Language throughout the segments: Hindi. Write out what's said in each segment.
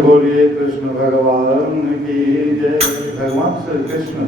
बोलिए कृष्ण भगवान की जय। भगवान श्री कृष्ण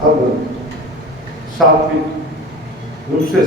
अब सात्विक रूप से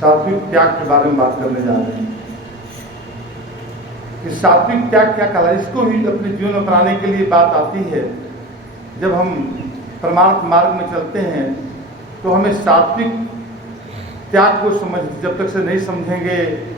सात्विक त्याग के बारे में बात करने जा रहे हैं कि सात्विक त्याग क्या कहला। इसको ही अपने जीवन में अपनाने के लिए बात आती है। जब हम परमार्थ मार्ग में चलते हैं तो हमें सात्विक त्याग को जब तक से नहीं समझेंगे,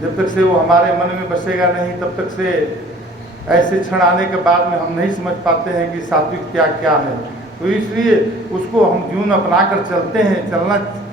जब तक से वो हमारे मन में बसेगा नहीं, तब तक से ऐसे क्षण आने के बाद में हम नहीं समझ पाते हैं कि सात्विक त्याग क्या है। तो इसलिए उसको हम जीवन अपना कर चलते हैं।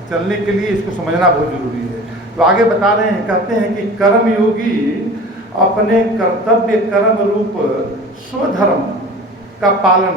चलने के लिए इसको समझना बहुत जरूरी है। तो आगे बता रहे हैं, कहते हैं कि कर्म योगी अपने कर्तव्य कर्म रूप स्वधर्म का पालन,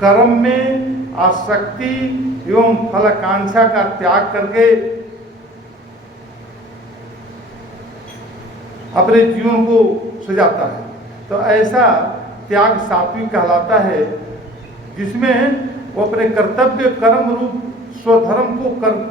कर्म में आसक्ति एवं फलाकांक्षा का त्याग करके अपने जीवन को सजाता है। तो ऐसा त्याग सात्विक कहलाता है, जिसमें वो अपने कर्तव्य कर्म रूप स्वधर्म को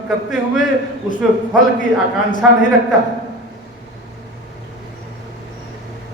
करते हुए उसमें फल की आकांक्षा नहीं रखता है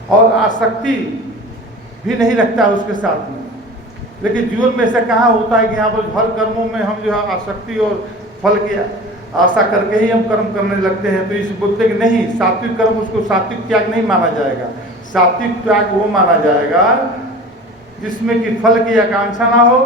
और आसक्ति भी नहीं रखता है उसके साथ में। लेकिन जीवन में ऐसा कहाँ होता है कि यहाँ पर हर कर्मों में हम जो है आसक्ति और फल की आशा करके ही हम कर्म करने लगते हैं। तो इस बोलते कि नहीं, सात्विक कर्म उसको सात्विक त्याग नहीं माना जाएगा। सात्विक त्याग वो माना जाएगा जिसमें कि फल की आकांक्षा ना हो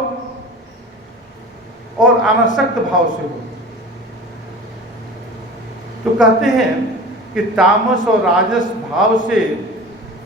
और अनासक्त भाव से हो। तो कहते हैं कि तामस और राजस भाव से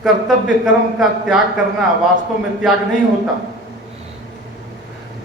कर्तव्य कर्म का त्याग करना वास्तव में त्याग नहीं होता,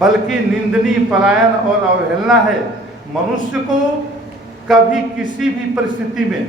बल्कि निंदनीय पलायन और अवहेलना है। मनुष्य को कभी किसी भी परिस्थिति में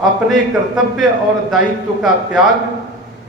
अपने कर्तव्य और दायित्व का त्याग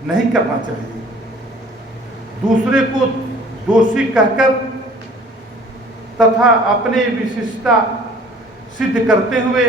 नहीं करना चाहिए। दूसरे को दोषी कहकर तथा अपने विशिष्टता सिद्ध करते हुए,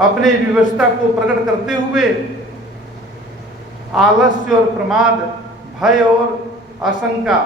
अपने विवशता को प्रकट करते हुए आलस्य और प्रमाद, भय और आशंका,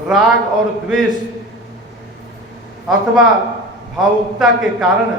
राग और द्वेष अथवा भावुकता के कारण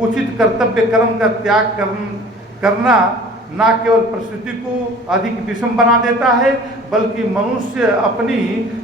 उचित कर्तव्य कर्म का त्याग करना न केवल परिस्थिति को अधिक विषम बना देता है, बल्कि मनुष्य अपनी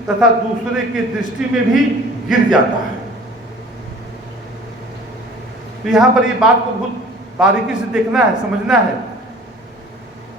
तथा दूसरे की दृष्टि में भी गिर जाता है। तो यहाँ पर ये बात को बहुत बारीकी से देखना है, समझना है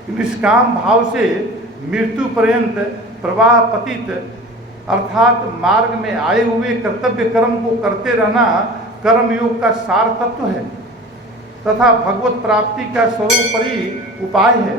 कि निष्काम भाव से मृत्यु पर्यंत प्रवाह पतित अर्थात मार्ग में आए हुए कर्तव्य कर्म को करते रहना कर्मयोग का सार तत्व है तथा भगवत प्राप्ति का सर्वोपरि उपाय है।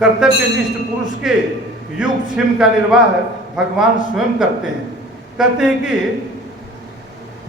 कर्तव्यनिष्ठ पुरुष के योगक्षेम का निर्वाह भगवान स्वयं करते हैं। कहते हैं कि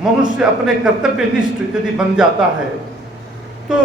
मनुष्य अपने कर्तव्यनिष्ठ यदि बन जाता है तो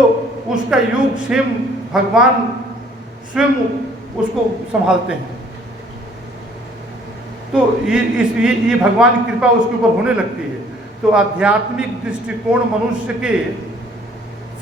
उसका योगक्षेम भगवान स्वयं उसको संभालते हैं। तो ये भगवान की कृपा उसके ऊपर होने लगती है। तो आध्यात्मिक दृष्टिकोण मनुष्य के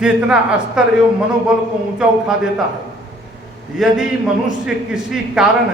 चेतना स्तर एवं मनोबल को ऊंचा उठा देता है। यदि मनुष्य किसी कारण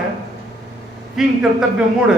किम कर्तव्य मूढ़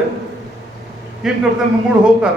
होकर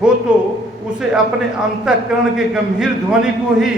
हो तो उसे अपने अंतःकरण के गंभीर ध्वनि को ही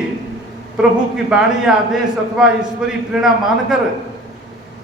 प्रभु की वाणी आदेश अथवा ईश्वरीय प्रेरणा मानकर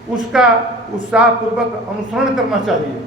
उसका उत्साहपूर्वक अनुसरण करना चाहिए।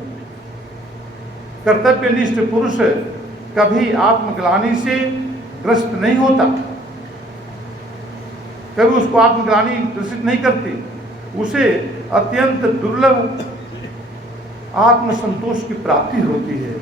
कर्तव्यनिष्ठ पुरुष कभी आत्मग्लानि से ग्रस्त नहीं होता, कभी उसको आत्मग्लानि ग्रसित नहीं करती। उसे अत्यंत दुर्लभ आत्मसंतोष की प्राप्ति होती है।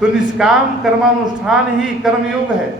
तो निष्काम कर्मानुष्ठान ही कर्मयोग है।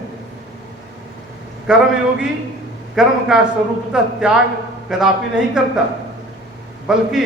कर्मयोगी कर्म का स्वरूपतः त्याग कदापि नहीं करता, बल्कि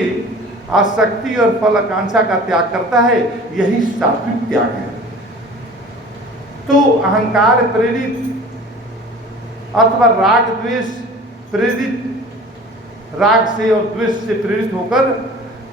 आसक्ति और फल आकांक्षा का त्याग करता है। यही सात्विक त्याग है। तो अहंकार प्रेरित अथवा राग द्वेष प्रेरित, राग से और द्वेष से प्रेरित होकर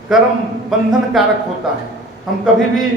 कर्म बंधन कारक होता है। हम कभी भी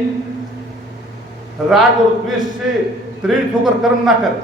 राग और द्वेष से प्रेरित होकर कर्म ना करें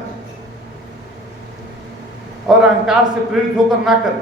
और अहंकार से प्रेरित होकर ना करें।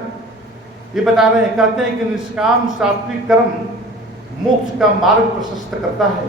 ये बता रहे हैं, कहते हैं कि निष्काम सात्विक कर्म मोक्ष का मार्ग प्रशस्त करता है।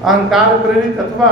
अहंकार प्रेरित अथवा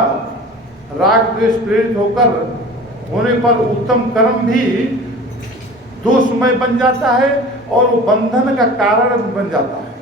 राग द्वेष प्रेरित होकर होने पर उत्तम कर्म भी दोषमय बन जाता है और वो बंधन का कारण बन जाता है।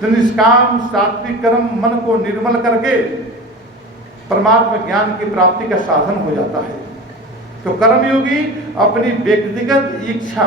तो निष्काम सात्विक कर्म मन को निर्मल करके परमात्मा ज्ञान की प्राप्ति का साधन हो जाता है। तो कर्मयोगी अपनी व्यक्तिगत इच्छा,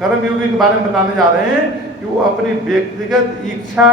कर्मयोगी के बारे में बताने जा रहे हैं कि वो अपनी व्यक्तिगत इच्छा,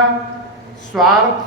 स्वार्थ,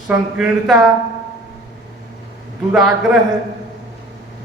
संकीर्णता, दुराग्रह,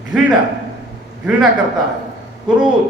घृणा करता है, क्रोध,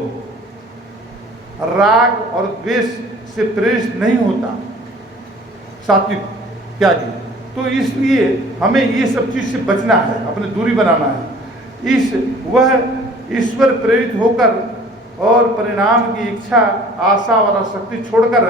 राग और द्वेष से प्रेरित नहीं होता सात्विक त्यागी। तो इसलिए हमें ये सब चीज से बचना है, अपने दूरी बनाना है। वह ईश्वर प्रेरित होकर और परिणाम की इच्छा, आशा और आसक्ति छोड़कर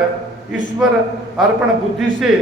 ईश्वर अर्पण बुद्धि से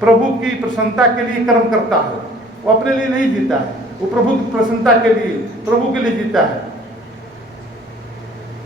प्रभु की प्रसन्नता के लिए कर्म करता है। वो अपने लिए नहीं जीता है, वो प्रभु की प्रसन्नता के लिए, प्रभु के लिए जीता है।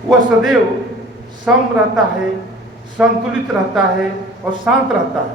वह सदैव सम रहता है, संतुलित रहता है और शांत रहता है।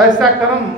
ऐसा कर्म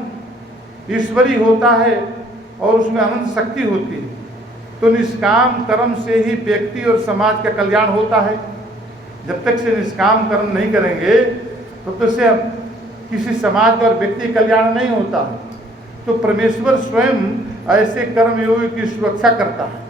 ईश्वरी होता है और उसमें अनंत शक्ति होती है। तो निष्काम कर्म से ही व्यक्ति और समाज का कल्याण होता है। जब तक से निष्काम कर्म नहीं करेंगे तब तक से किसी समाज और व्यक्ति कल्याण नहीं होता है। तो परमेश्वर स्वयं ऐसे कर्मयोगी की सुरक्षा करता है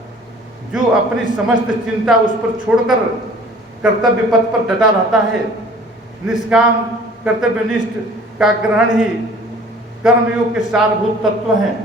जो अपनी समस्त चिंता उस पर छोड़कर कर्तव्य पथ पर डटा रहता है। निष्काम कर्तव्यनिष्ठ का ग्रहण ही कर्मयोग के सारभूत तत्व हैं।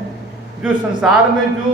जो संसार में जो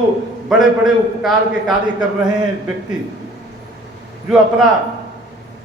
बड़े बड़े उपकार के कार्य कर रहे हैं व्यक्ति, जो अपना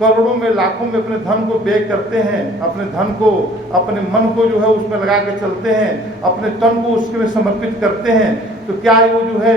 करोड़ों में लाखों में अपने धन को व्यय करते हैं, अपने धन को, अपने मन को जो है उसमें लगा के चलते हैं, अपने तन को उसके में समर्पित करते हैं, तो क्या वो जो है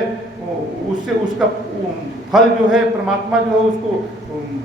उससे उसका फल जो है परमात्मा जो है उसको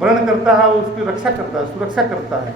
वर्ण करता है, उसकी रक्षा करता है, सुरक्षा करता है।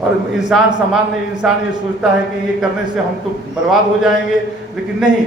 और इंसान, सामान्य इंसान ये सोचता है कि ये करने से हम तो बर्बाद हो जाएंगे, लेकिन नहीं,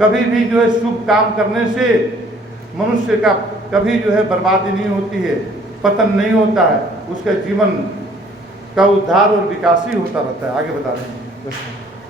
कभी भी जो है शुभ काम करने से मनुष्य का कभी जो है बर्बादी नहीं होती है, पतन नहीं होता है, उसका जीवन का उद्धार और विकास ही होता रहता है। आगे बता रहे हैं।